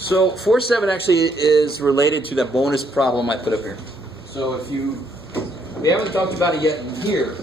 So 4-7 actually is related to that bonus problem I put up here. So we haven't talked about it yet in here.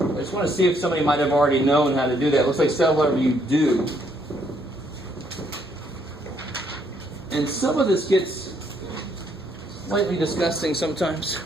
I just want to see if somebody might have already known how to do that. It looks like several of you do. And some of this gets slightly disgusting sometimes,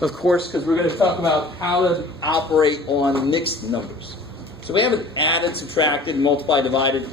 of course, because we're going to talk about how to operate on mixed numbers. So we haven't added, subtracted, multiplied, divided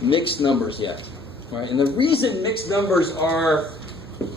mixed numbers yet. Right? And the reason mixed numbers are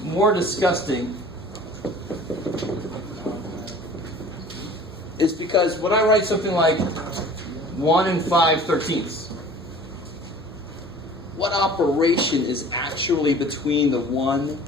more disgusting is because when I write something like 1 5/13, what operation is actually between the 1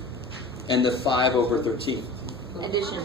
and the 5/13? Addition.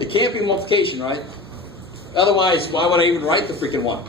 It can't be multiplication, right? Otherwise, why would I even write the freaking 1?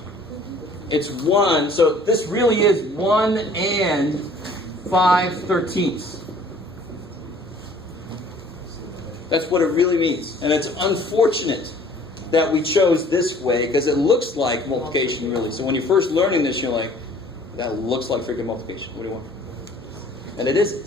It's 1, so this really is 1 and 5/13. That's what it really means. And it's unfortunate that we chose this way because it looks like multiplication really. So when you're first learning this, you're like, that looks like freaking multiplication. What do you want? And it isn't.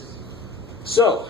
So,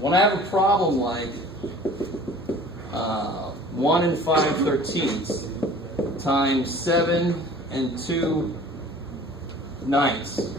when I have a problem like 1 and 5/13 times 7 and 2/9,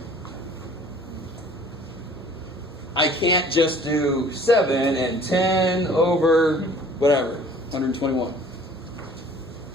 I can't just do 7 and 10 over whatever, 121.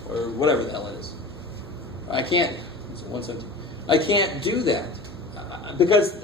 Or whatever the hell it is. I can't. It's 1/17. I can't do that. Because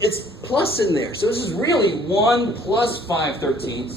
it's plus in there. So this is really 1 plus 5/13.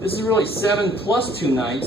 This is really 7 plus 2/9.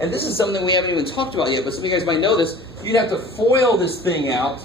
And this is something we haven't even talked about yet, but some of you guys might know this. You'd have to FOIL this thing out.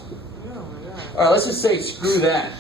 All right, let's just say screw that.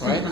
Right?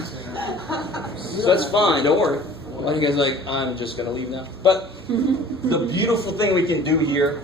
So that's fine, don't worry. A lot of you guys are like, I'm just going to leave now. But the beautiful thing we can do here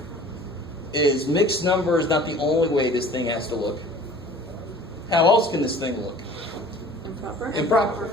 is mixed number is not the only way this thing has to look. How else can this thing look? Improper.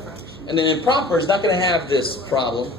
And then improper is not going to have this problem.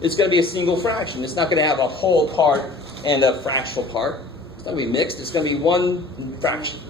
It's going to be a single fraction. It's not going to have a whole part and a fractional part. It's not going to be mixed. It's going to be one fraction.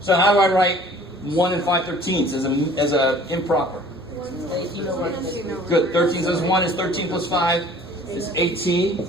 So how do I write 1 and 5/13 as a improper? Good. 13 says 1 is 13 plus 5 is 18.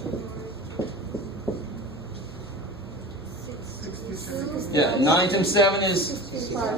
Yeah, 9 times 7 is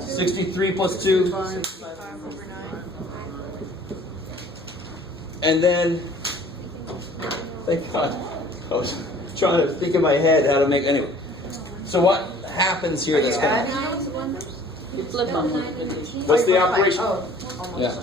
63 plus 2. And then, thank God, I was trying to think in my head how to make, anyway. So what happens here that's going to... You flip them. What's the operation? Oh, Yeah.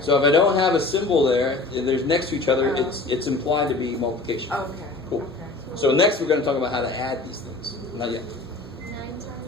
So if I don't have a symbol there, if there's next to each other, it's implied to be multiplication. Okay. Cool. So next we're going to talk about how to add these things. Not yet.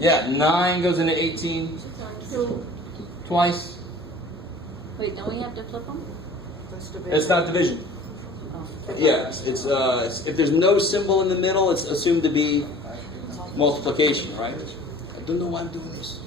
Yeah, 9 goes into 18 twice. Wait, don't we have to flip them? It's not division. Yeah, it's if there's no symbol in the middle, it's assumed to be multiplication, right? I don't know why I'm doing this.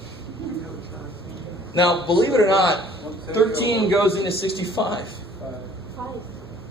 Now, believe it or not, 13 goes into 65.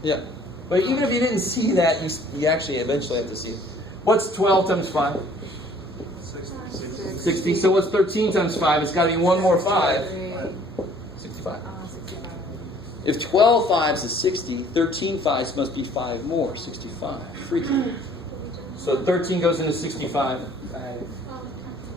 Yeah. But even if you didn't see that, you actually eventually have to see it. What's 12 times 5? 60. So what's 13 times 5? It's got to be one more 5. 65. If 12 fives is 60, 13 fives must be 5 more, 65. Freaky. So 13 goes into 65.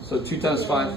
So 2 times 5,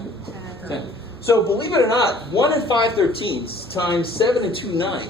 10. So believe it or not, 1 and 5/13 times 7 and 2/9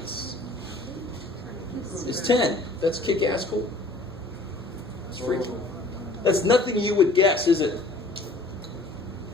is 10. That's kick-ass cool. It's freaky. That's nothing you would guess, is it?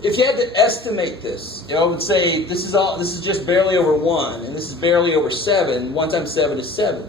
If you had to estimate this, I would say this is just barely over 1, and this is barely over 7. 1 times 7 is 7.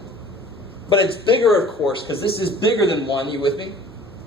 But it's bigger, of course, because this is bigger than 1. You with me?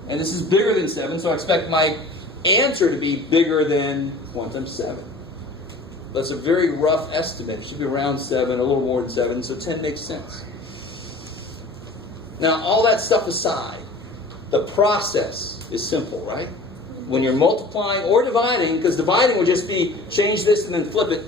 And this is bigger than 7, so I expect my answer to be bigger than 1 times 7. That's a very rough estimate. It should be around 7, a little more than 7, so 10 makes sense. Now, all that stuff aside, the process is simple, right? When you're multiplying or dividing, because dividing would just be change this and then flip it.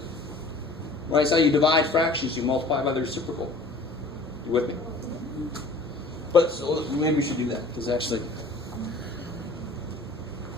Right? It's how you divide fractions. You multiply by the reciprocal. You with me? But so maybe we should do that, because actually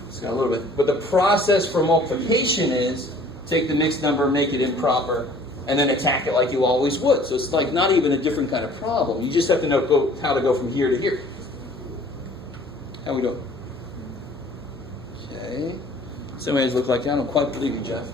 it's got a little bit. But the process for multiplication is take the mixed number, make it improper, and then attack it like you always would. So it's like not even a different kind of problem. You just have to know how to go from here to here. How we doing? Okay. Some ways look like I don't quite believe you, Jeff.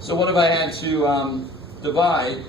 So what if I had to divide?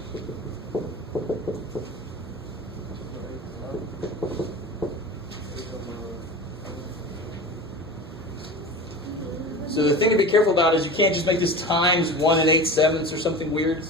So the thing to be careful about is you can't just make this times 1 8/7 or something weird.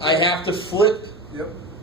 I have to flip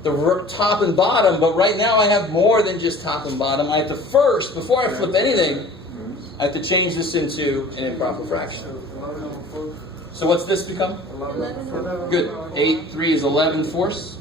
the top and bottom, but right now I have more than just top and bottom. I have to first, before I flip anything, I have to change this into an improper fraction. So what's this become? Good. 8, 3 is 11/4.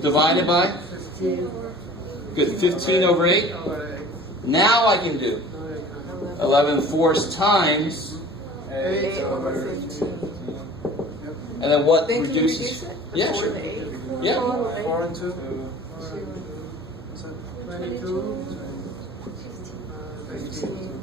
Divided by? Good. 15 over 8. Now I can do 11/4 times 8 over 15. And then what Then can you reduces? reduce it? Yeah, 4 sure. to 8? Yeah. 4 and 2. 22. 15.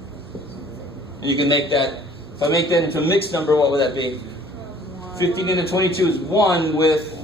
And you can make that, if I make that into a mixed number, what would that be? 15 into 22 is 1 with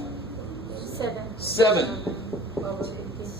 7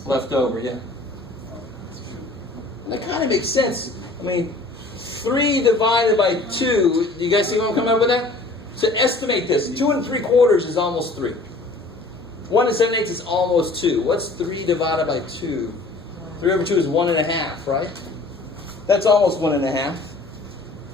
left over, yeah. And that kind of makes sense. I mean, 3 divided by 2, do you guys see where I'm coming up with that? So estimate this. 2 3/4 is almost 3. 1 7/8 is almost 2. What's 3 divided by 2? 3 over 2 is 1 1/2, right? That's almost 1 1/2.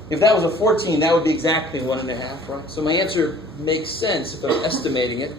If that was a 14, that would be exactly 1 1/2, right? So my answer makes sense if I'm estimating it.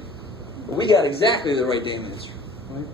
We got exactly the right damn answer, right?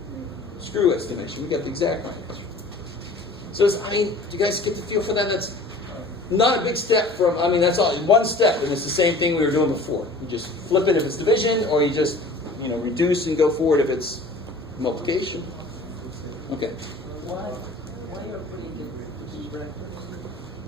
Screw estimation. We got the exact right answer. So, do you guys get the feel for that? That's not a big step from, that's all, one step, and it's the same thing we were doing before. You just flip it if it's division, or you just, reduce and go forward if it's multiplication. Okay. Why are we putting the brackets?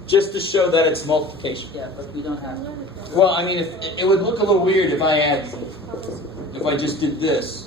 Just to show that it's multiplication. Yeah, but we don't have to. Well, if it would look a little weird if I just did this.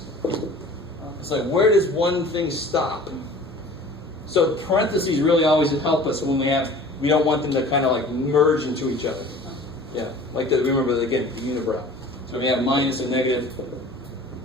It's like, where does one thing stop? So parentheses really always help us when we don't want them to kind of like merge into each other. Yeah, remember again, the unibrow. So we have minus and negative.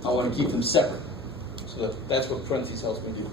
I want to keep them separate. So that's what parentheses helps me do.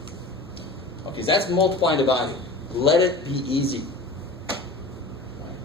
Okay, so that's multiplying and dividing. Let it be easy.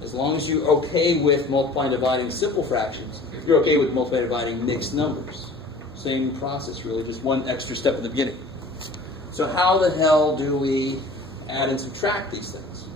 As long as you're okay with multiplying and dividing simple fractions, you're okay with multiplying and dividing mixed numbers. Same process, really, just one extra step in the beginning. So how the hell do we add and subtract these things?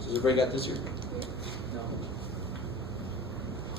Does everybody got this here? No.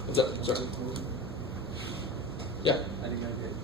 What's up? Sorry. Yeah. I think I did.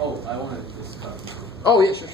Oh, I wanted to discuss. Oh, yeah, sure.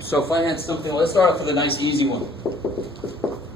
So if I had something, let's start off with a nice easy one.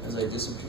As I disappear.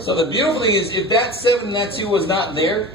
So the beautiful thing is, if that 7 and that 2 was not there,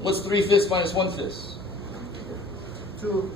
what's 3/5 minus 1/5? 2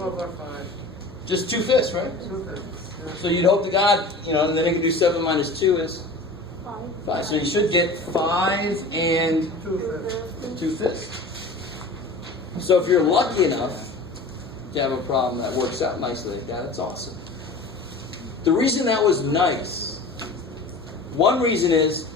over 5. Just 2/5, right? 2/5. So you'd hope to God, and then you can do 7 minus 2 is 5. So you should get 5 and 2/5. 2/5. So if you're lucky enough to have a problem that works out nicely like that, that's awesome. The reason that was nice, one reason is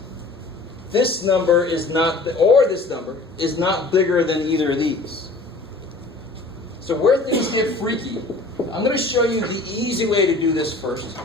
this number is not, or this number is not bigger than either of these. So where things get freaky, I'm going to show you the easy way to do this first.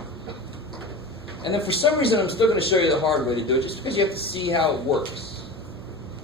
And then for some reason I'm still going to show you the hard way to do it, just because you have to see how it works.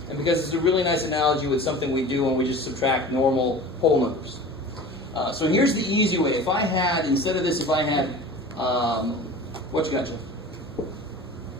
And because it's a really nice analogy with something we do when we just subtract normal whole numbers. So here's the easy way. If I had, instead of this, if I had, what you got, Jeff?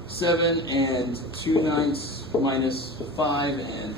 7 and 2/9 minus 5 and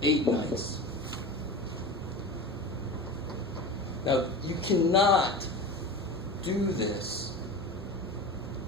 8/9. Now, you cannot do this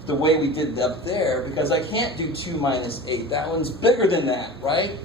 the way we did up there, because I can't do 2 minus 8. That one's bigger than that, right?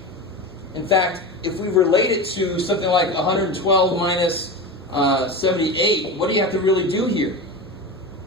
In fact, if we relate it to something like 112 minus 78, what do you have to really do here?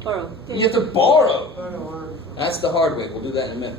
Borrow. You have to borrow. One. That's the hard way. We'll do that in a minute.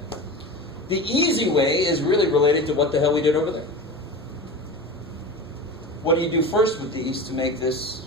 The easy way is really related to what the hell we did over there. What do you do first with these to make this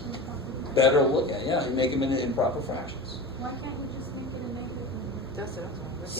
better look at? Yeah, you make them into improper fractions. Why can't we just make it a negative number? That's it.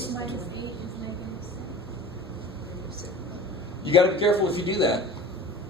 Two minus 8 is negative 6. You got to be careful if you do that.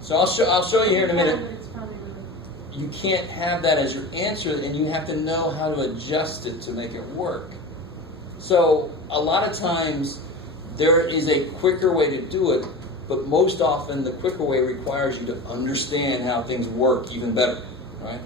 So I'll show you here in a minute. But it's probably really You can't have that as your answer, and you have to know how to adjust it to make it work. So a lot of times there is a quicker way to do it, but most often the quicker way requires you to understand how things work even better, right?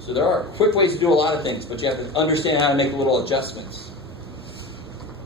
So there are quick ways to do a lot of things, but you have to understand how to make little adjustments.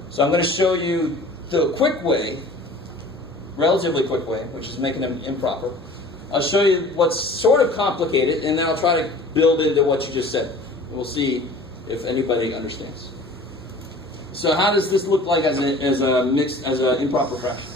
So I'm going to show you the quick way, relatively quick way, which is making them improper. I'll show you what's sort of complicated, and then I'll try to build into what you just said. We'll see if anybody understands. So how does this look like as an improper fraction?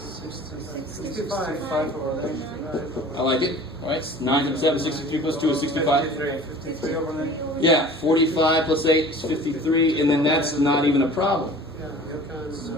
65. 5 over 9. I like it. All right, 9 times 7, 63 plus 2 is 65. 53 over 9. Yeah, 45 plus 8 is 53, and then that's not even a problem. Yeah, because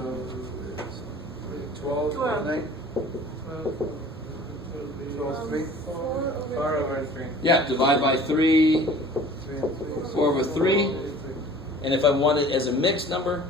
12 over 9. 12, 3. 4 over 3. Yeah, divide by 3, 3 and 3. 4 over 3. And if I want it as a mixed number,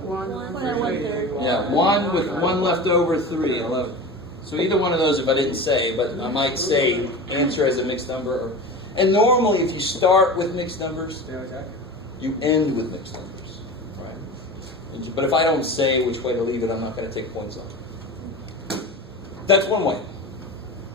1, 1/3. yeah, 1 with 1 left over, 3, 11. So either one of those if I didn't say, but I might say answer as a mixed number. And normally if you start with mixed numbers, you end with mixed numbers, right? But if I don't say which way to leave it, I'm not going to take points on it. That's one way.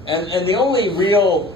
And the only real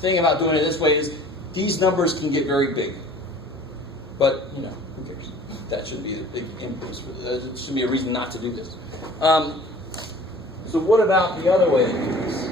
thing about doing it this way is these numbers can get very big. But, you know, who cares? That shouldn't be a big increase. There shouldn't be a reason not to do this. So what about the other way to do this?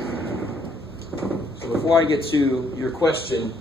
So before I get to your question,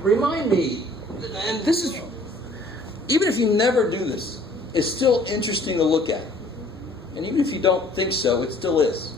remind me, and this is, even if you never do this, it's still interesting to look at. And even if you don't think so, it still is.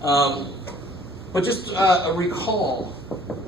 But just a recall,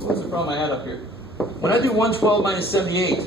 what's the problem I had up here? When I do 112 minus 78,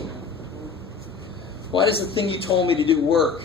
why does the thing you told me to do work?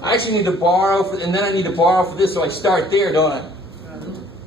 I actually need to borrow, and then I need to borrow for this, so I start there, don't I?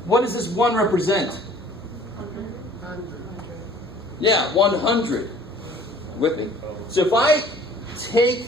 What does this 1 represent? 100. Yeah, 100. With me? So if I take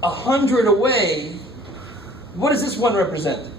100 away, what does this 1 represent?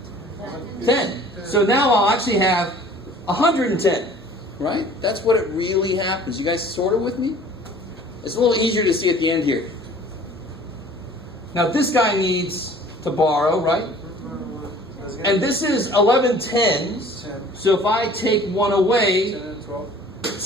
10. So now I'll actually have 110. Right? That's what it really happens. You guys sort of with me? It's a little easier to see at the end here. Now this guy needs to borrow, right? And this is 11 tens. So if I take 1 away, 10 and 12.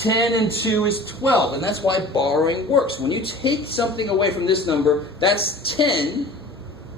10 and 2 is 12. And that's why borrowing works. When you take something away from this number, that's 10.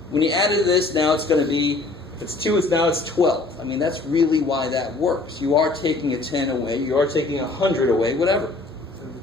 When you add to this, now it's going to be, if it's 2, now it's 12. I mean, that's really why that works. You are taking a 10 away. You are taking 100 away, whatever.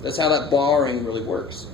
That's how that borrowing really works.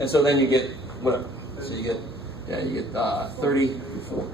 And so then you get, whatever. So you get 34.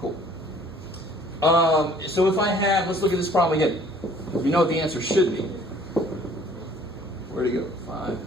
Cool. So if I have, let's look at this problem again. You know what the answer should be. Where'd it go? 5.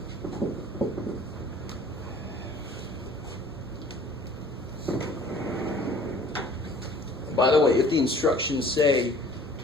By the way, if the instructions say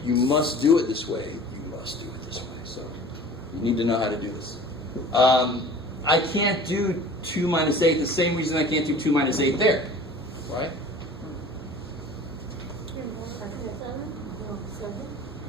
you must do it this way, you must do it this way. So you need to know how to do this. I can't do 2 minus 8 the same reason I can't do 2 minus 8 there. Right?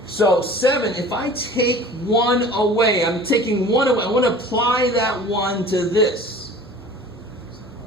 So 7, if I take 1 away, I'm taking 1 away. I want to apply that 1 to this.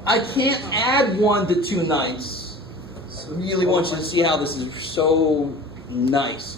I can't add 1 to 2 ninths. I really want you to see how this is so nice.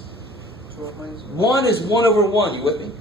1 is 1 over 1. You with me?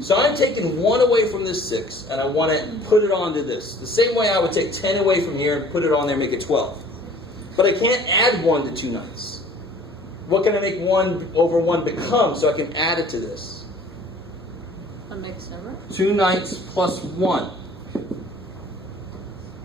So I'm taking 1 away from this 6, and I want to put it onto this. The same way I would take 10 away from here and put it on there and make it 12. But I can't add 1 to 2 ninths. What can I make 1 over 1 become so I can add it to this? A mixed number. 2 ninths plus 1.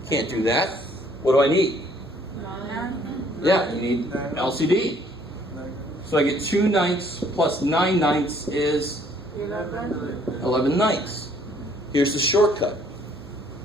Can't do that. What do I need? Yeah, you need LCD. So I get 2 ninths plus 9 ninths is 11 ninths. Here's the shortcut.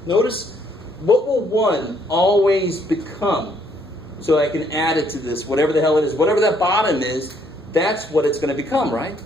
Notice, what will 1 always become? So I can add it to this, whatever the hell it is. Whatever that bottom is, that's what it's going to become, right?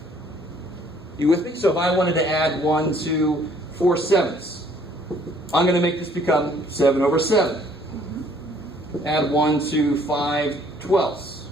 You with me? So if I wanted to add 1 to 4 sevenths, I'm going to make this become 7 over 7. Add 1 to 5 twelfths.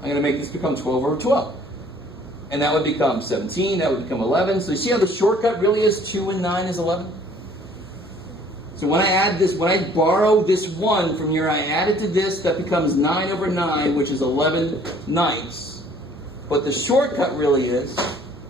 I'm going to make this become 12 over 12. And that would become 17, that would become 11. So you see how the shortcut really is 2 and 9 is 11? So when I add this, when I borrow this 1 from here, I add it to this, that becomes 9 over 9, which is 11 ninths. But the shortcut really is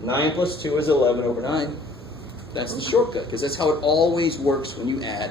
9 plus 2 is 11 over 9. That's the shortcut, because that's how it always works when you add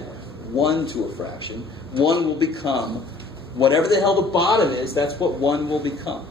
1 to a fraction. 1 will become, whatever the hell the bottom is, that's what 1 will become.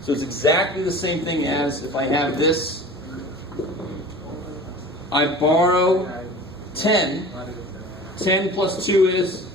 So it's exactly the same thing as if I have this. I borrow 10. 10 plus 2 is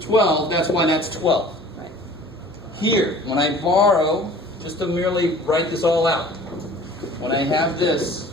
12. That's why that's 12. Right. Here, when I borrow, just to merely write this all out, when I have this,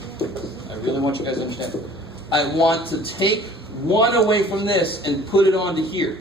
I really want you guys to understand, I want to take 1 away from this and put it onto here.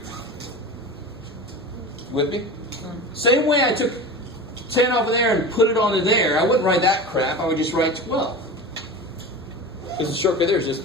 With me? Same way I took 10 over there and put it onto there, I wouldn't write that crap, I would just write 12. Because the shortcut there is just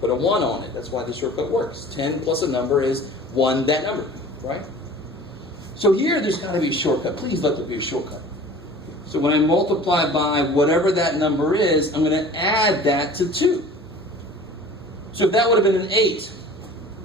put a 1 on it. That's why the shortcut works. 10 plus a number is 1, that number, right? So here there's got to be a shortcut. Please let there be a shortcut. So when I multiply by whatever that number is, I'm going to add that to 2. So if that would have been an 8,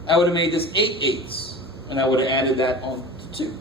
I would have made this 8 eighths, and I would have added that on to 2.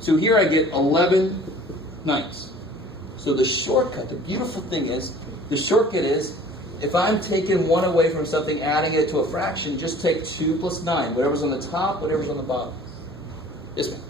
So here I get 11 ninths. So the shortcut, the beautiful thing is, the shortcut is, if I'm taking 1 away from something, adding it to a fraction, just take 2 plus 9. Whatever's on the top, whatever's on the bottom. Yes, ma'am?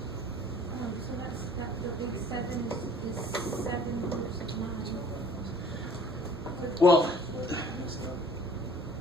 So that the big 7 is 7 versus 9. Well,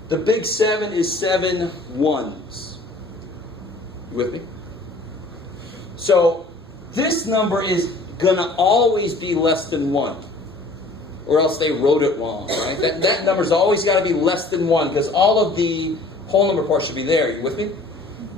the big 7 is 7 ones. You with me? So this number is going to always be less than 1. Or else they wrote it wrong, right? That number's always got to be less than 1, because all of the whole number parts should be there. You with me?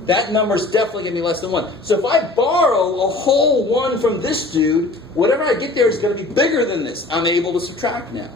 That number's definitely going to be less than 1. So if I borrow a whole 1 from this dude, whatever I get there is going to be bigger than this. I'm able to subtract now.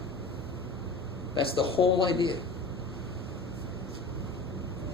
That's the whole idea.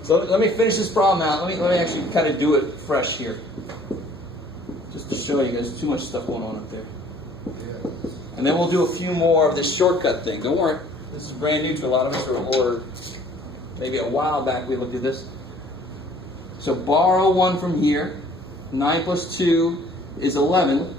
So let me finish this problem out. Let me actually kind of do it fresh here. Just to show you guys, too much stuff going on up there. And then we'll do a few more of this shortcut thing. Don't worry. This is brand new to a lot of us, or maybe a while back we looked at this. So borrow 1 from here. 9 plus 2 is 11.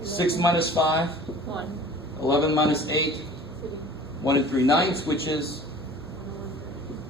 6 minus 5. 1. 11 minus 8. 1 and 3 ninths, which is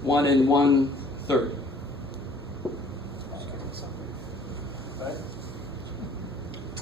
1 and 1/3.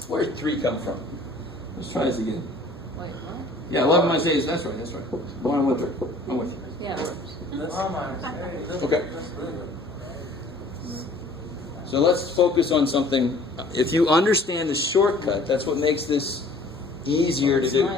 Where did 3 come from? Let's try this again. Wait, what? Yeah, 11 minus 8 is, that's right. 1 and 1/3. I'm with you. Yeah. Okay. So let's focus on something. If you understand the shortcut, that's what makes this easier to do.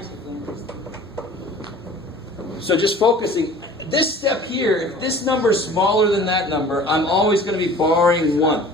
So just focusing. This step here, if this number is smaller than that number, I'm always going to be borrowing 1.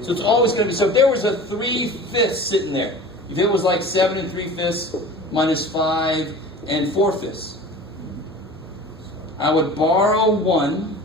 So it's always going to be, so if there was a 3/5 sitting there, if it was like 7 and 3/5 minus 5 and 4/5, I would borrow 1.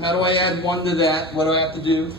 How do I add 1 to that? What do I have to do?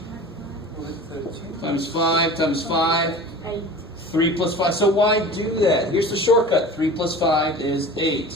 Times 5 times 5. 8. 3 plus 5. So why do that? Here's the shortcut. 3 plus 5 is 8.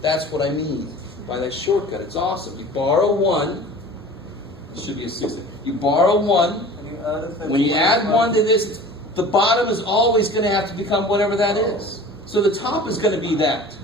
That's what I mean by that shortcut. It's awesome. You borrow 1. It should be a 6. You borrow 1. When you add 1 to this, the bottom is always going to have to become whatever that is. So the top is going to be that.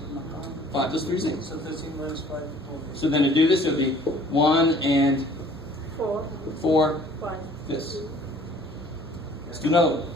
5 plus 3 is 8. So 13 minus 5. So then to do this, it would be 1 and 4. 4 5. fifths. Let's do another one.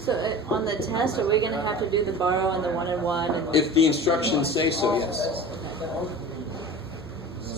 So on the test, are we going to have to do the borrow and the 1 and 1? And If the instructions say so, yes.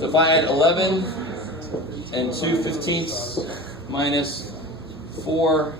So if I add 11 and 2/15 minus 4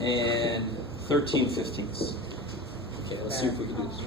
and 13/15. Okay, let's see if we can do this.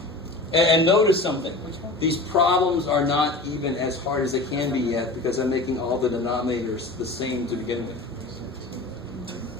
And notice something. These problems are not even as hard as they can be yet because I'm making all the denominators the same to begin with.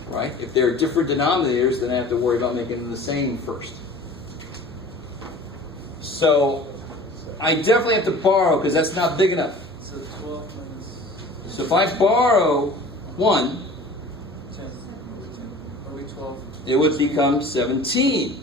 Right? If they're different denominators, then I have to worry about making them the same first. So I definitely have to borrow because that's not big enough. So 12 minus So if I borrow 1, 10. Are we 12? it would become 17.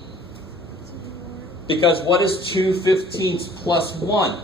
Because what is 2/15 plus 1?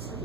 17.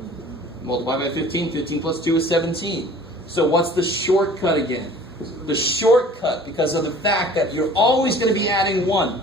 Multiply by 15. 15 plus 2 is 17. So what's the shortcut again? The shortcut, because of the fact that you're always going to be adding 1.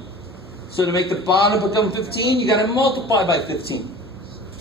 So to make the bottom become 15, you got to multiply by 15.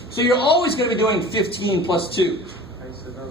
So you're always going to be doing 15 plus 2.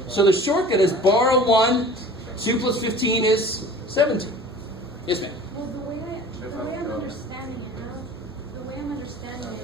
So the shortcut is borrow 1, 2 plus 15 is 17. Yes, ma'am. Well, the way I'm understanding it now,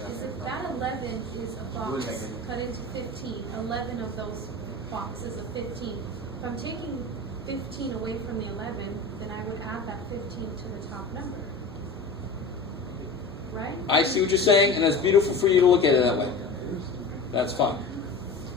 is if that 11 is a box cut into 15, 11 of those boxes of 15. If I'm taking 15 away from the 11, then I would add that 15 to the top number. Right? I see what you're saying, and that's beautiful for you to look at it that way. That's fine.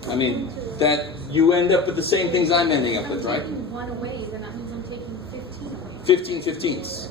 I mean, that you end up with the same things I'm ending up with, right? If I'm taking 1 away, then that means I'm taking 15 away. 15/15ths.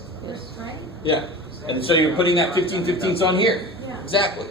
Right? Yeah. And so you're putting that 15/15ths on here. Yeah. Exactly.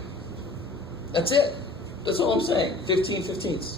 That's it. That's all I'm saying. 15/15ths.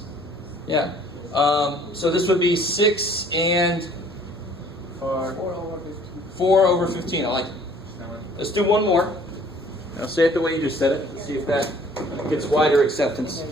Yeah. So this would be 6 and 4 over 15. I like it. Let's do one more. Now say it the way you just said it. Let's see if that gets wider acceptance.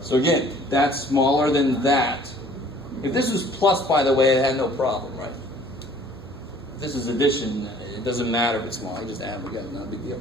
So again, that's smaller than that. If this was plus, by the way, it had no problem, right? If this is addition, it doesn't matter if it's small. You just add them together, not a big deal.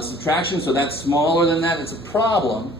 Subtraction, so that's smaller than that. It's a problem.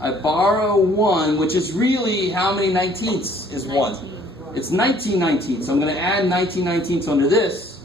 I borrow 1, which is really how many 19ths is 1? 19. It's 19 19ths. So I'm going to add 19 19ths under this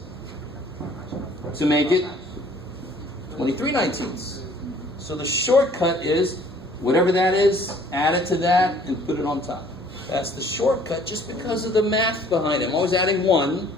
to make it 23 19ths. So the shortcut is, whatever that is, add it to that and put it on top. That's the shortcut just because of the math behind it. I'm always adding 1,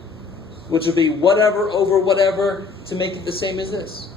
which would be whatever over whatever to make it the same as this.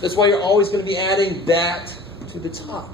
That's why you're always going to be adding that to the top.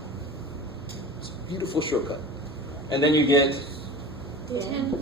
It's a beautiful shortcut. And then you get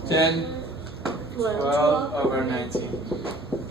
10. 12 over 19.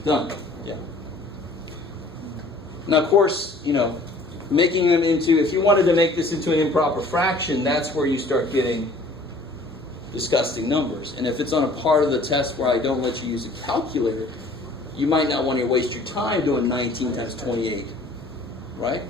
Done. Yeah. Now, of course, making them into, if you wanted to make this into an improper fraction, that's where you start getting disgusting numbers. And if it's on a part of the test where I don't let you use a calculator, you might not want to waste your time doing 19 times 28, right?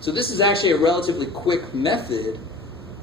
So this is actually a relatively quick method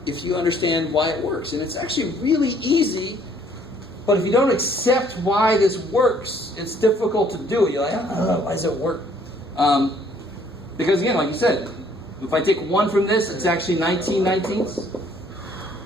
if you understand why it works. And it's actually really easy, but if you don't accept why this works, it's difficult to do it. You're like, I don't know, why does it work? Because again, like you said, if I take 1 from this, it's actually 19 19ths.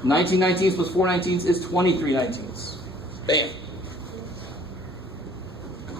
19 19ths plus 4 19ths is 23 19ths. Bam.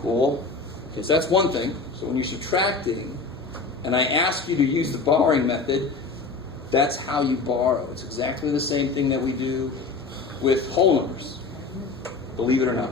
Cool. Okay, so that's one thing. So when you're subtracting, and I ask you to use the borrowing method, that's how you borrow. It's exactly the same thing that we do with whole numbers. Believe it or not.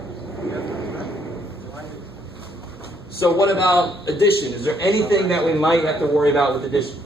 So what about addition? Is there anything that we might have to worry about with addition?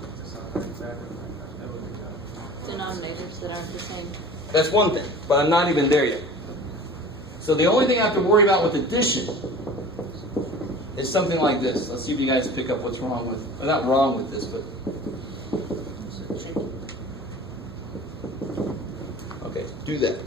Denominators that aren't the same. That's one thing, but I'm not even there yet. So the only thing I have to worry about with addition is something like this. Let's see if you guys pick up what's wrong with, well, not wrong with this, but... Okay, do that.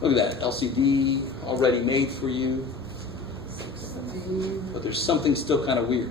Look at that, LCD already made for you. But there's something still kind of weird.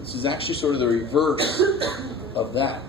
This is actually sort of the reverse of that.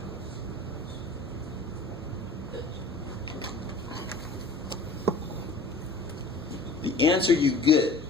The answer you get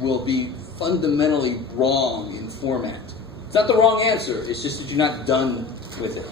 will be fundamentally wrong in format. It's not the wrong answer, it's just that you're not done with it.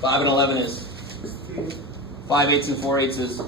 5 and 11 is 5/8 and 4/8 is.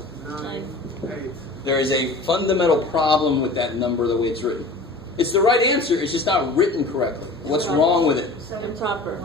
There is a fundamental problem with that number the way it's written. It's the right answer, it's just not written correctly. What's wrong with it? Improper.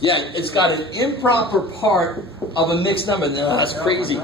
Yeah, it's got an improper part of a mixed number. No, that's crazy.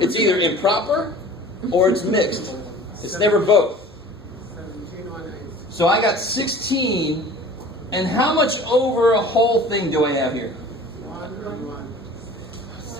It's either improper or it's mixed. It's never both. So I got 16, and how much over a whole thing do I have here?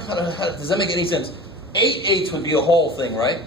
Does that make any sense? 8/8 would be a whole thing, right?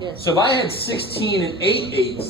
Yes. So if I had 16 and 8/8,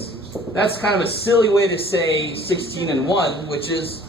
that's kind of a silly way to say 16 and 1, which is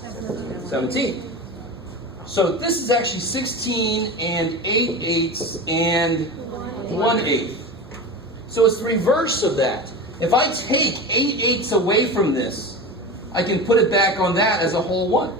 17. So this is actually 16 and 8/8 and 1/8. So it's the reverse of that. If I take 8/8 away from this, I can put it back on that as a whole 1.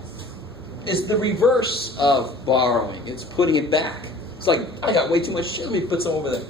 It's the reverse of borrowing. It's putting it back. It's like, I got way too much shit, let me put some over there.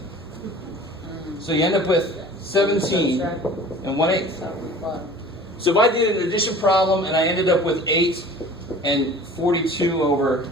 So you end up with 17 and 1/8. So if I did an addition problem and I ended up with 8 and 42 over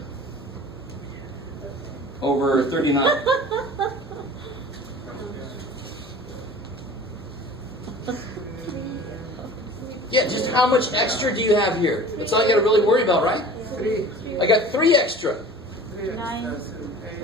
39. Yeah, just how much extra do you have here? That's all you got to really worry about, right? I got 3 extra. 9.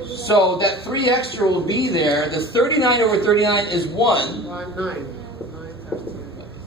So that 3 extra will be there. The 39 over 39 is 1.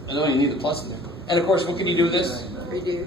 I don't even need the plus in there. And of course, what can you do with this? Reduce.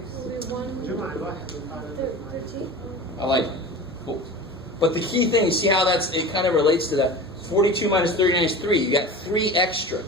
I like it. Cool. But the key thing, you see how it kind of relates to that. 42 minus 39 is 3. You got 3 extra.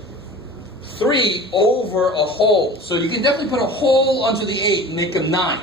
3 over a whole. So you can definitely put a whole onto the 8 and make them 9.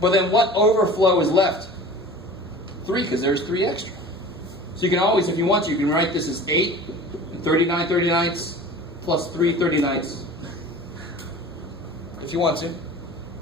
But then what overflow is left? 3, because there's 3 extra. So you can always, if you want to, you can write this as 8 and 39 39ths plus 3 39ths. If you want to.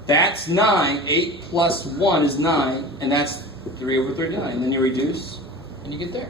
That's 9. 8 plus 1 is 9, and that's 3 over 39. And then you reduce, and you get there.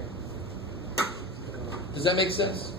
Does that make sense?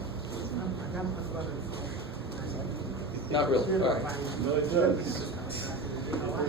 Not really. All right.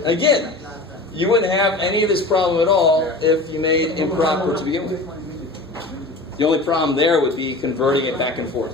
Again, you wouldn't have any of this problem at all if you made improper to begin with. The only problem there would be converting it back and forth.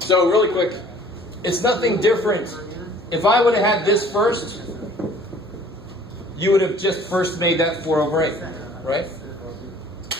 So really quick, it's nothing different. If I would have had this first, you would have just first made that 4 over 8, right?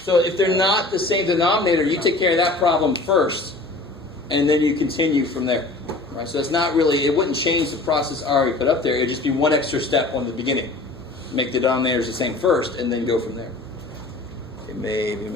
So if they're not the same denominator, you take care of that problem first, and then you continue from there. Right? So it's not really, it wouldn't change the process I already put up there. It would just be one extra step on the beginning. Make the denominators the same first, and then go from there. Okay, maybe.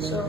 So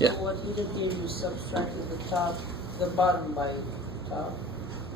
Yeah. what you did here, you subtracted the bottom by top.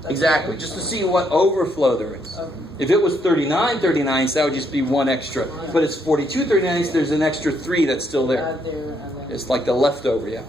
That's Exactly, it? just to see what overflow there is. Okay. If it was 39 39ths, that would just be 1 extra. But it's 42 39ths, there's an extra 3 that's still there. Add there and then. It's like the leftover, yeah.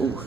Ooh.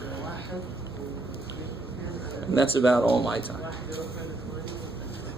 And that's about all my time.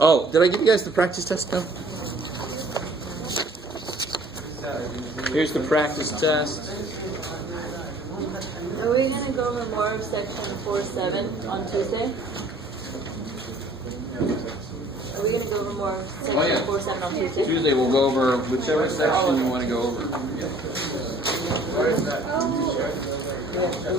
Oh, did I give you guys the practice test now? Here's the practice test. Are we going to go over more of section 4.7 on Tuesday? Are we going to go over more of section 4.7 on Tuesday? Tuesday we'll go over whichever section you want to go over.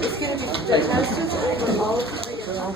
It's going to be, the test is over all 3 of them.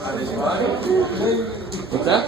What's that?